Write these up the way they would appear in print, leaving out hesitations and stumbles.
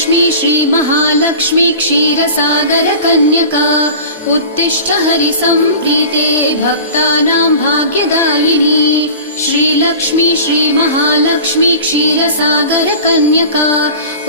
श्रीलक्ष्मी श्रीमहालक्ष्मी क्षीरसागरकन्यका उत्तिष्ठ हरिसम्प्रीते भक्तानां भाग्यदायिनी। श्रीलक्ष्मी श्रीमहालक्ष्मी क्षीरसागरकन्यका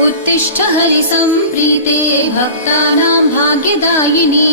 उत्तिष्ठ हरिसम्प्रीते भक्तानां भाग्यदायिनी।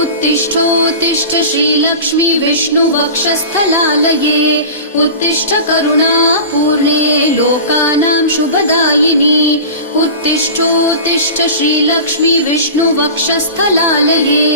उत्तिष्ठोत्तिष्ठ श्रीलक्ष्मी विष्णुवक्षस्थलालये उत्तिष्ठ करुणापूर्णे लोकानां शुभदायिनी। उत्तिष्ठोत्तिष्ठ श्रीलक्ष्मी विष्णुवक्षस्थलालये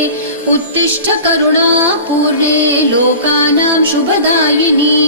उत्तिष्ठ करुणापूर्णे लोकानां शुभदायिनी।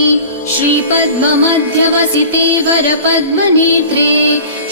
श्रीपद्ममध्यवसिते वरपद्मनेत्रे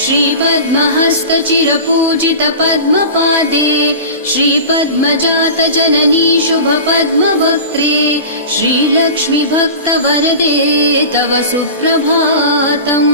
श्रीपद्महस्तचिरपूजित पद्मपादे श्रीपद्मजातजननी शुभपद्मवक्त्रे श्रीलक्ष्मी भक्तवरदे तव सुप्रभातम्।